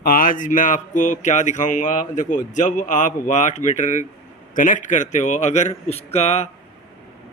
आज मैं आपको क्या दिखाऊंगा। देखो, जब आप वाट मीटर कनेक्ट करते हो, अगर उसका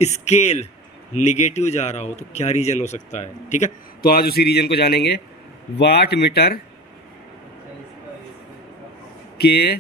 स्केल निगेटिव जा रहा हो तो क्या रीज़न हो सकता है। ठीक है, तो आज उसी रीज़न को जानेंगे। वाट मीटर के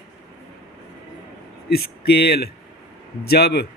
स्केल जब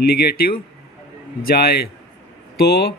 निगेटिव जाए तो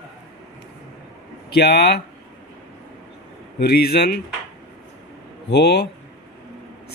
क्या रीज़न हो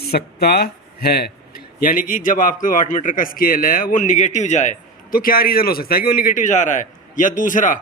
सकता है। यानी कि जब आपके वाट मीटर का स्केल है वो निगेटिव जाए तो क्या रीज़न हो सकता है कि वो निगेटिव जा रहा है। या दूसरा,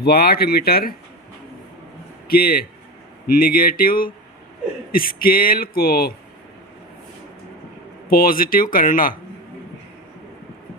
वाट मीटर के निगेटिव स्केल को पॉजिटिव करना।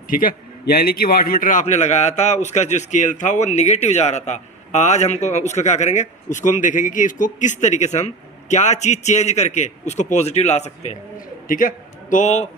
ठीक है, यानी कि वाट मीटर आपने लगाया था, उसका जो स्केल था वो निगेटिव जा रहा था। आज हमको उसका क्या करेंगे, उसको हम देखेंगे कि इसको किस तरीके से हम क्या चीज़ चेंज करके उसको पॉजिटिव ला सकते हैं। ठीक है, तो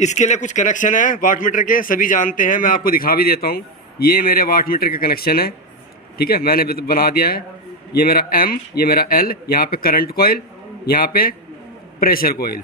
इसके लिए कुछ कनेक्शन है वाट मीटर के, सभी जानते हैं, मैं आपको दिखा भी देता हूँ। ये मेरे वाट मीटर के कनेक्शन है। ठीक है, मैंने बना दिया है। ये मेरा M, ये मेरा L, यहाँ पे करंट कॉइल, यहाँ पे प्रेशर कॉइल।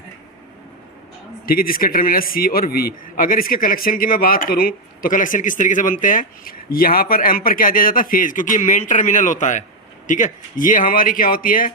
ठीक है, जिसके टर्मिनल C और V। अगर इसके कनेक्शन की मैं बात करूं तो कनेक्शन किस तरीके से बनते हैं। यहाँ पर M पर क्या दिया जाता है, फेज, क्योंकि ये मेन टर्मिनल होता है। ठीक है, ये हमारी क्या होती है,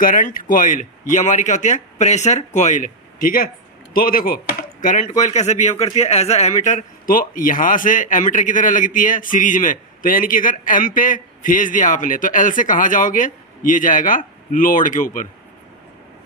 करंट कॉइल। ये हमारी क्या होती है, प्रेशर कॉइल। ठीक है, तो देखो करंट कॉइल कैसे बिहेव करती है एज अ एमीटर। तो यहाँ से एमीटर की तरह लगती है सीरीज में। तो यानी कि अगर M पे फेज दिया आपने तो L से कहाँ जाओगे, ये जाएगा लोड के ऊपर।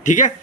ठीक है,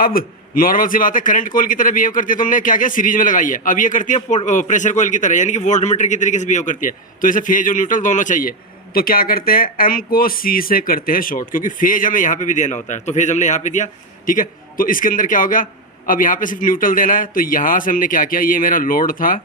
अब नॉर्मल सी बात है, करंट कॉइल की तरह बिहेव करती है, तुमने क्या किया, सीरीज में लगाई है। अब ये करती है प्रेशर कॉइल की तरह, यानी कि वोल्ट मीटर की तरीके से बिहेव करती है। तो इसे फेज और न्यूट्रल दोनों चाहिए। तो क्या करते हैं, M को C से करते हैं शॉर्ट, क्योंकि फेज हमें यहाँ पे भी देना होता है। तो फेज हमने यहाँ पे दिया। ठीक है, तो इसके अंदर क्या होगा, अब यहाँ पे सिर्फ न्यूट्रल देना है। तो यहाँ से हमने क्या किया, ये मेरा लोड था।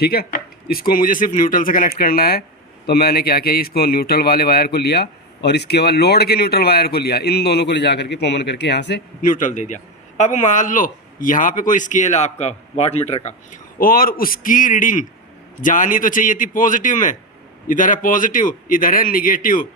ठीक है, इसको मुझे सिर्फ न्यूट्रल से कनेक्ट करना है। तो मैंने क्या किया, इसको न्यूट्रल वाले वायर को लिया और इसके बाद लोड के न्यूट्रल वायर को लिया, इन दोनों को ले जा करके कॉमन करके यहाँ से न्यूट्रल दे दिया। अब मान लो यहाँ पे कोई स्केल है आपका वाट मीटर का, और उसकी रीडिंग जानी तो चाहिए थी पॉजिटिव में। इधर है पॉजिटिव, इधर है निगेटिव।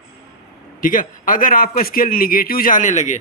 ठीक है, अगर आपका स्केल निगेटिव जाने लगे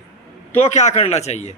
तो क्या करना चाहिए।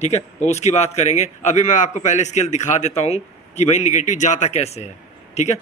ठीक है, तो उसकी बात करेंगे। अभी मैं आपको पहले स्केल दिखा देता हूँ कि भाई निगेटिव जाता कैसे है। ठीक है,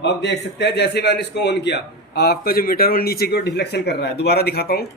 अब देख सकते हैं, जैसे मैंने इसको ऑन किया, आपका जो मीटर है वो नीचे की ओर डिफ्लेक्शन कर रहा है। दोबारा दिखाता हूँ,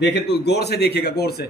देखे तो गौर से देखिएगा, गौर से।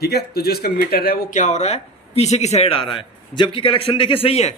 ठीक है, तो जो इसका मीटर है वो क्या हो रहा है, पीछे की साइड आ रहा है, जबकि कनेक्शन देखिए सही है।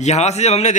यहां से जब हमने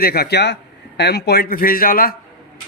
देखा, क्या, M पॉइंट पे फेज डाला,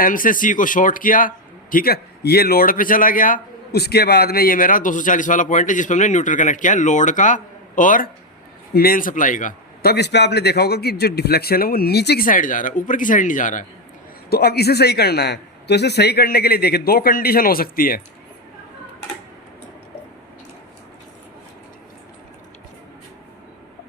M से C को शॉर्ट किया। ठीक है, ये लोड पे चला गया। उसके बाद में ये मेरा 240 वाला पॉइंट है जिस पर हमने न्यूट्रल कनेक्ट किया, लोड का और मेन सप्लाई का। तब इस पर आपने देखा होगा कि जो डिफ्लेक्शन है वो नीचे की साइड जा रहा है, ऊपर की साइड नहीं जा रहा है। तो अब इसे सही करना है। तो इसे सही करने के लिए देखिए, दो कंडीशन हो सकती है।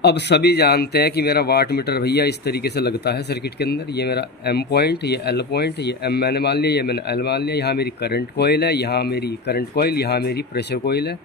अब सभी जानते हैं कि मेरा वाट मीटर भैया इस तरीके से लगता है सर्किट के अंदर। ये मेरा M पॉइंट, ये L पॉइंट, ये M मैंने मान लिया, ये मैंने L मान लिया। यहाँ मेरी करंट कॉइल है, यहाँ मेरी करंट कॉइल, यहाँ मेरी प्रेशर कॉइल है।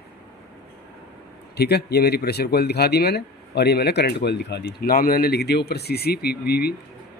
ठीक है, ये मेरी प्रेशर कॉइल दिखा दी मैंने, और ये मैंने करंट कॉइल दिखा दी। नाम मैंने लिख दिया ऊपर CC VV।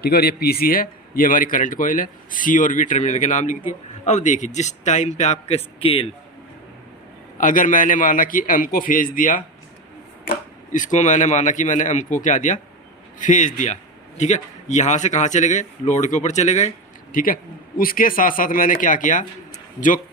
ठीक है, और ये PC है, ये हमारी करंट कॉइल है। C और V टर्मिनल के नाम लिख दिए। अब देखिए, जिस टाइम पे आपका स्केल, अगर मैंने माना कि M को फेज दिया, इसको मैंने माना कि मैंने M को क्या दिया, फेज दिया। ठीक है, यहाँ से कहाँ चले गए, लोड के ऊपर चले गए। ठीक है, उसके साथ साथ मैंने क्या किया, जो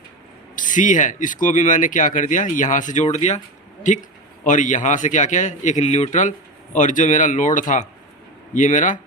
C है इसको भी मैंने क्या कर दिया, यहाँ से जोड़ दिया। ठीक, और यहाँ से क्या किया, एक न्यूट्रल, और जो मेरा लोड था, ये मेरा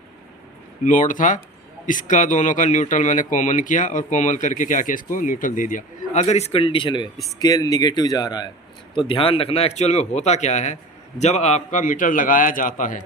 लोड था, इसका दोनों का न्यूट्रल मैंने कॉमन किया, और कॉमन करके क्या किया, इसको न्यूट्रल दे दिया। अगर इस कंडीशन में स्केल निगेटिव जा रहा है तो ध्यान रखना, एक्चुअल में होता क्या है, जब आपका मीटर लगाया जाता है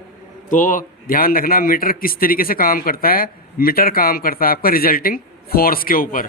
तो ध्यान रखना मीटर किस तरीके से काम करता है। मीटर काम करता है आपका रिजल्टिंग फोर्स के ऊपर।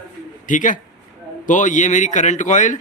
ठीक है, तो ये मेरी करंट कॉइल,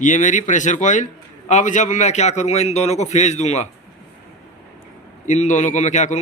ये मेरी प्रेशर कॉइल। अब जब मैं क्या करूँगा, इन दोनों को फेज दूंगा,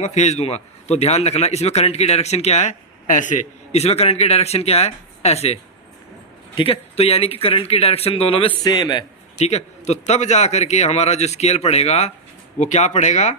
फेज दूंगा। तो ध्यान रखना, इसमें करंट की डायरेक्शन क्या है, ऐसे। इसमें करंट की डायरेक्शन क्या है, ऐसे। ठीक है, तो यानी कि करंट की डायरेक्शन दोनों में सेम है। ठीक है, तो तब जा करके हमारा जो स्केल पड़ेगा वो क्या पड़ेगा,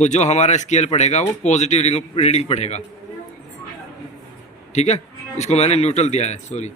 तो जो हमारा स्केल पड़ेगा वो पॉजिटिव रीडिंग पड़ेगा। ठीक है, इसको मैंने न्यूट्रल दिया है, सॉरी,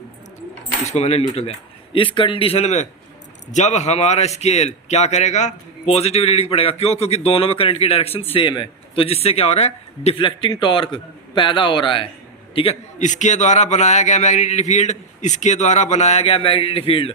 इसको मैंने न्यूट्रल दिया। इस कंडीशन में जब हमारा स्केल क्या करेगा, पॉजिटिव रीडिंग पड़ेगा। क्यों? क्योंकि दोनों में करंट की डायरेक्शन सेम है, तो जिससे क्या हो रहा है, डिफ्लेक्टिंग टॉर्क पैदा हो रहा है। ठीक है, इसके द्वारा बनाया गया मैग्नेटिक फील्ड, इसके द्वारा बनाया गया मैग्नेटिक फील्ड,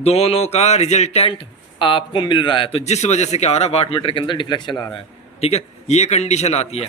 दोनों का रिजल्टेंट आपको मिल रहा है। तो जिस वजह से क्या हो रहा है, वाटमीटर के अंदर डिफ्लेक्शन आ रहा है। ठीक है, ये कंडीशन आती है।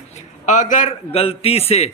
अगर गलती से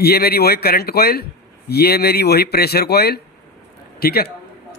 ये मेरी वही करंट कॉइल, ये मेरी वही प्रेशर कॉइल, ठीक है,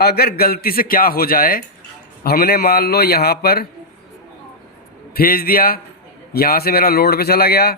अगर गलती से क्या हो जाए, हमने मान लो यहाँ पर फेज दिया, यहाँ से मेरा लोड पे चला गया,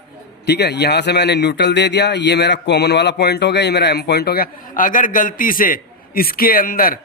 ठीक है, यहाँ से मैंने न्यूट्रल दे दिया, ये मेरा कॉमन वाला पॉइंट हो गया, ये मेरा एम पॉइंट हो गया। अगर गलती से इसके अंदर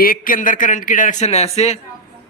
एक के अंदर करंट की डायरेक्शन ऐसे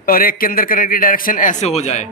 और एक के अंदर करंट की डायरेक्शन ऐसे हो जाए,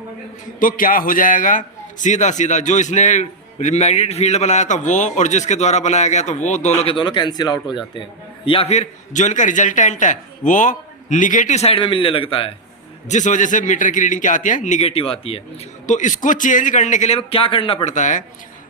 तो क्या हो जाएगा, सीधा सीधा जो इसने मैग्नेटिक फील्ड बनाया था वो और जिसके द्वारा बनाया गया तो वो दोनों के दोनों कैंसिल आउट हो जाते हैं, या फिर जो इनका रिजल्टेंट है वो निगेटिव साइड में मिलने लगता है, जिस वजह से मीटर की रीडिंग क्या आती है, निगेटिव आती है। तो इसको चेंज करने के लिए क्या करना पड़ता है,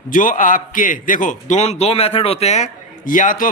जो आपके देखो दो मेथड होते हैं, या तो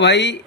भाई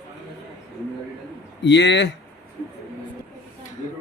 ये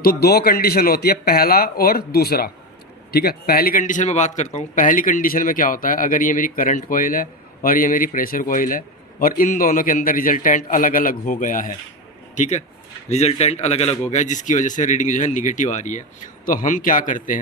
तो दो कंडीशन होती है, पहला और दूसरा। ठीक है, पहली कंडीशन में बात करता हूँ। पहली कंडीशन में क्या होता है, अगर ये मेरी करंट कॉइल है और ये मेरी प्रेशर कॉइल है और इन दोनों के अंदर रिजल्टेंट अलग अलग हो गया है, ठीक है, रिजल्टेंट अलग अलग हो गया जिसकी वजह से रीडिंग जो है निगेटिव आ रही है, तो हम क्या करते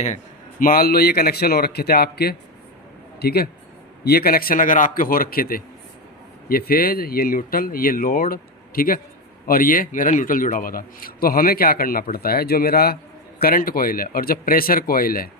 हैं, मान लो ये कनेक्शन हो रखे थे आपके, ठीक है, ये कनेक्शन अगर आपके हो रखे थे, ये फेज, ये न्यूट्रल, ये लोड, ठीक है, और ये मेरा न्यूट्रल जुड़ा हुआ था, तो हमें क्या करना पड़ता है, जो मेरा करंट कॉइल है और जो प्रेशर कॉइल है,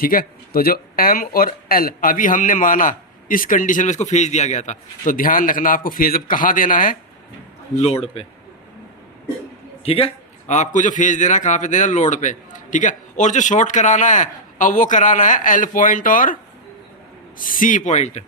ठीक है, तो जो एम और एल अभी हमने माना इस कंडीशन में इसको फेज दिया गया था, तो ध्यान रखना आपको फेज अब कहाँ देना है, लोड पे। ठीक है, आपको जो फेज देना है कहाँ पे देना, लोड पे। ठीक है, और जो शॉर्ट कराना है अब वो कराना है एल पॉइंट और सी पॉइंट।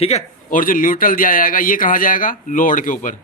ठीक है, और जो न्यूट्रल दिया जाएगा ये कहाँ जाएगा, लोड के ऊपर।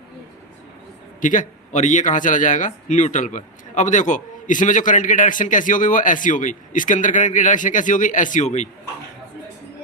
ठीक है, और ये कहाँ चला जाएगा, न्यूट्रल पर। अब देखो इसमें जो करंट की डायरेक्शन कैसी हो गई, वो ऐसी हो गई, इसके अंदर करंट की डायरेक्शन कैसी हो गई, ऐसी हो गई।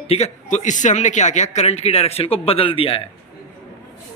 ठीक है, तो इससे हमने क्या किया, करंट की डायरेक्शन को बदल दिया है।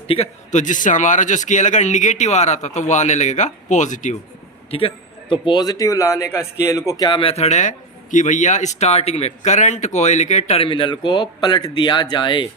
ठीक है, तो जिससे हमारा जो स्केल अगर निगेटिव आ रहा था तो वो आने लगेगा पॉजिटिव। ठीक है, तो पॉजिटिव लाने का स्केल को क्या मेथड है कि भैया स्टार्टिंग में करंट कॉइल के टर्मिनल को पलट दिया जाए।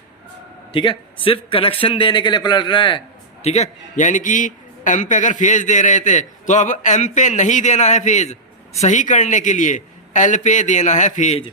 ठीक है, सिर्फ कनेक्शन देने के लिए पलटना है। ठीक है, यानी कि एम पे अगर फेज दे रहे थे तो अब एम पे नहीं देना है फेज, सही करने के लिए एल पे देना है फेज।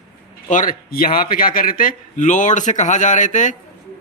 और यहाँ पे क्या कर रहे थे, लोड से कहाँ जा रहे थे,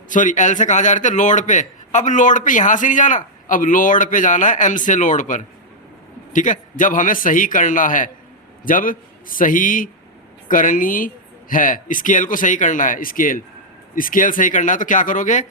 सॉरी एल से कहाँ जा रहे थे, लोड पे। अब लोड पे यहाँ से नहीं जाना, अब लोड पे जाना है एम से लोड पर। ठीक है, जब हमें सही करना है, जब सही करनी है, स्केल को सही करना है, स्केल सही करना है, तो क्या करोगे,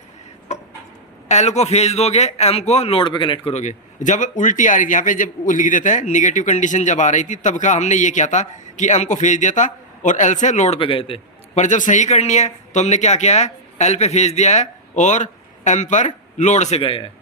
एल को फेज दोगे, एम को लोड पे कनेक्ट करोगे। जब उल्टी आ रही थी, यहाँ पे जब लिख देते हैं निगेटिव कंडीशन जब आ रही थी, तब का हमने ये किया था कि एम को फेज दिया था और एल से लोड पे गए थे। पर जब सही करनी है तो हमने क्या किया है, एल पे फेज दिया है और एम पर लोड से गए हैं।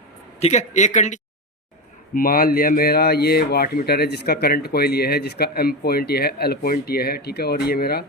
ठीक है, एक कंडीशन मान लिया मेरा ये वाट मीटर है जिसका करंट कॉइल ये है, जिसका एम पॉइंट ये है, एल पॉइंट ये है। ठीक है, और ये मेरा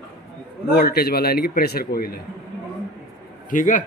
वोल्टेज वाला यानी कि प्रेशर कॉइल है। ठीक है,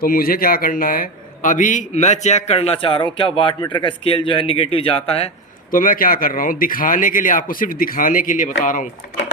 तो मुझे क्या करना है, अभी मैं चेक करना चाह रहा हूँ क्या वाट मीटर का स्केल जो है निगेटिव जाता है। तो मैं क्या कर रहा हूँ, दिखाने के लिए, आपको सिर्फ दिखाने के लिए बता रहा हूँ,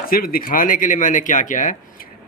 सिर्फ दिखाने के लिए मैंने क्या किया है,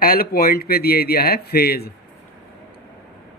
एल पॉइंट पे दिया है फेज।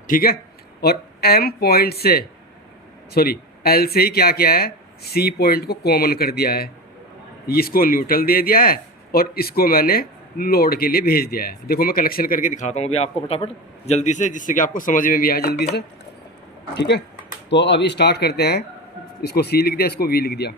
ठीक है, और एम पॉइंट से, सॉरी एल से ही क्या किया है, सी पॉइंट को कॉमन कर दिया है, इसको न्यूट्रल दे दिया है और इसको मैंने लोड के लिए भेज दिया है। देखो मैं कनेक्शन करके दिखाता हूँ अभी आपको फटाफट जल्दी से, जिससे कि आपको समझ में भी आए जल्दी से। ठीक है, तो अभी स्टार्ट करते हैं, इसको सी लिख दिया, इसको वी लिख दिया,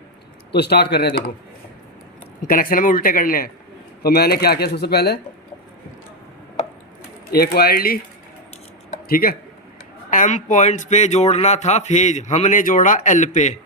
तो स्टार्ट कर रहे हैं। देखो कनेक्शन में उल्टे करने हैं, तो मैंने क्या किया, सबसे पहले एक वायर ली। ठीक है, एम पॉइंट्स पे जोड़ना था फेज, हमने जोड़ा एल पे।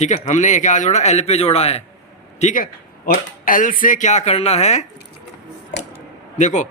ठीक है, हमने क्या जोड़ा, एल पे जोड़ा है। ठीक है, और एल से क्या करना है, देखो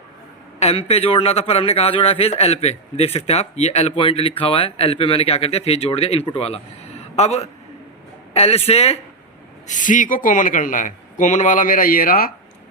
एम पे जोड़ना था, पर हमने कहाँ जोड़ा है फेज? एल पे। देख सकते हैं आप, ये एल पॉइंट लिखा हुआ है, एल पे मैंने क्या कर दिया? फेज जोड़ दिया इनपुट वाला। अब एल से सी को कॉमन करना है, कॉमन वाला मेरा ये रहा,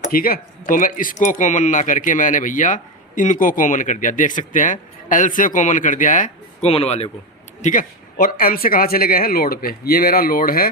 ठीक है। तो मैं इसको कॉमन ना करके मैंने भैया इनको कॉमन कर दिया। देख सकते हैं एल से कॉमन कर दिया है कॉमन वाले को, ठीक है। और एम से कहाँ चले गए हैं? लोड पे। ये मेरा लोड है,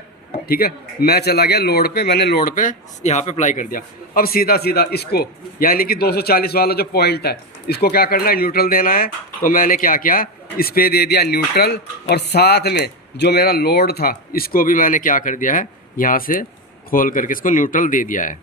ठीक है। मैं चला गया लोड पे, मैंने लोड पे यहाँ पे अप्लाई कर दिया। अब सीधा सीधा इसको, यानी कि 240 वाला जो पॉइंट है, इसको क्या करना है? न्यूट्रल देना है। तो मैंने क्या किया? इस पे दे दिया न्यूट्रल, और साथ में जो मेरा लोड था इसको भी मैंने क्या कर दिया है? यहाँ से खोल करके इसको न्यूट्रल दे दिया है।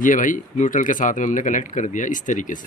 ये भाई न्यूट्रल के साथ में हमने कनेक्ट कर दिया इस तरीके से,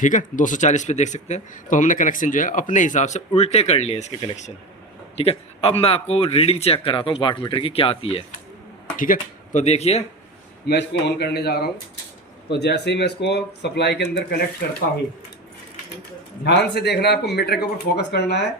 ठीक है। 240 पे देख सकते हैं। तो हमने कनेक्शन जो है अपने हिसाब से उल्टे कर लिए इसके कनेक्शन, ठीक है। अब मैं आपको रीडिंग चेक कराता हूँ वाट मीटर की क्या आती है, ठीक है। तो देखिए मैं इसको ऑन करने जा रहा हूँ। तो जैसे ही मैं इसको सप्लाई के अंदर कनेक्ट करता हूँ, ध्यान से देखना, आपको मीटर के ऊपर फोकस करना है,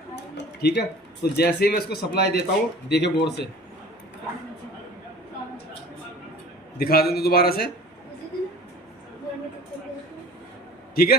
ठीक है। तो जैसे ही मैं इसको सप्लाई देता हूँ, देखिए गौर से, दिखा दूँ तो दोबारा से, ठीक है,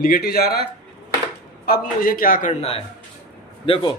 निगेटिव जा रहा है। अब मुझे क्या करना है? देखो,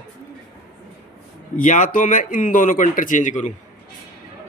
या तो मैं इन दोनों को इंटरचेंज करूं,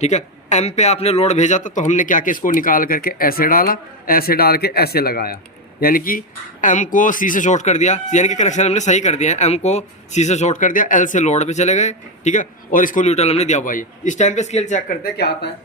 ठीक है। एम पे आपने लोड भेजा था, तो हमने क्या किया? इसको निकाल करके ऐसे डाला, ऐसे डाल के ऐसे लगाया, यानी कि एम को सी से शॉर्ट कर दिया, यानी कि कनेक्शन हमने सही कर दिया है। एम को सी से शॉर्ट कर दिया, एल से लोड पे चले गए, ठीक है। और इसको न्यूट्रल हमने दिया हुआ है। इस टाइम पे स्केल चेक करते हैं क्या आता है।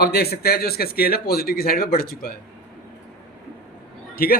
अब देख सकते हैं जो इसका स्केल है पॉजिटिव की साइड में बढ़ चुका है, ठीक है।